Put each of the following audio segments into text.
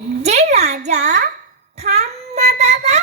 যে রাজা থাম না দাদা,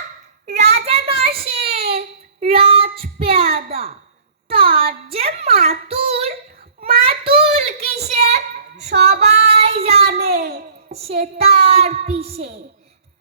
রাজা নয় সে রাজপেয়াদা। তার যে মাতুল, মাতুল কিসের সবাই জানে, সে তার পিসে।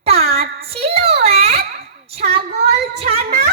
তার ছিল এক ছাগল ছানা,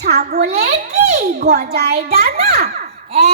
ছাগলের কি গজায় ডানা।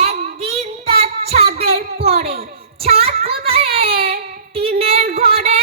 একদিন তার ছাদের পরে, ছাদ কোথায় টিনের ঘরে,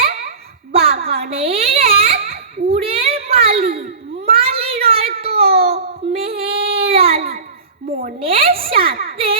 বাগানের এক উড়ের মালি, মালি নয় তো মেহের আলী। মনের সাথে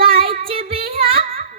গাইছে বেহা,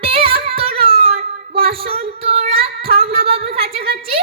বেহা তো নয় বসন্তরা। থাম না বাবু কাছাকাছি,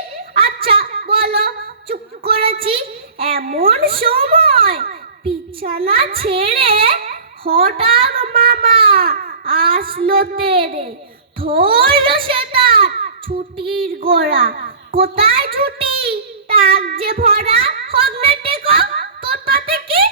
আচ্ছা বলো চুপ করেছি। এমন সময় বিছানা ছেড়ে হঠাৎ মামা আসলো তেরে। ধরল সে তার ছুটির গোড়া, কোথায় ছুটি টাক যে ভরা। হোক না টেকো তোর তাতে কি,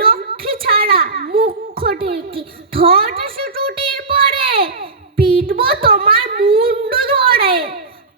লক্ষ্মী ছাড়া মুখ ঢেকে। ধরছে সে ছুটির পরে, পিটবো তোমার মুন্ডু ধরে।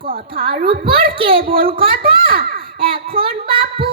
কথার উপর কেবল কথা, এখন বাপু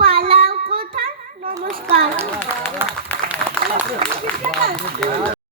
পালাও কোথায়। নমস্কার।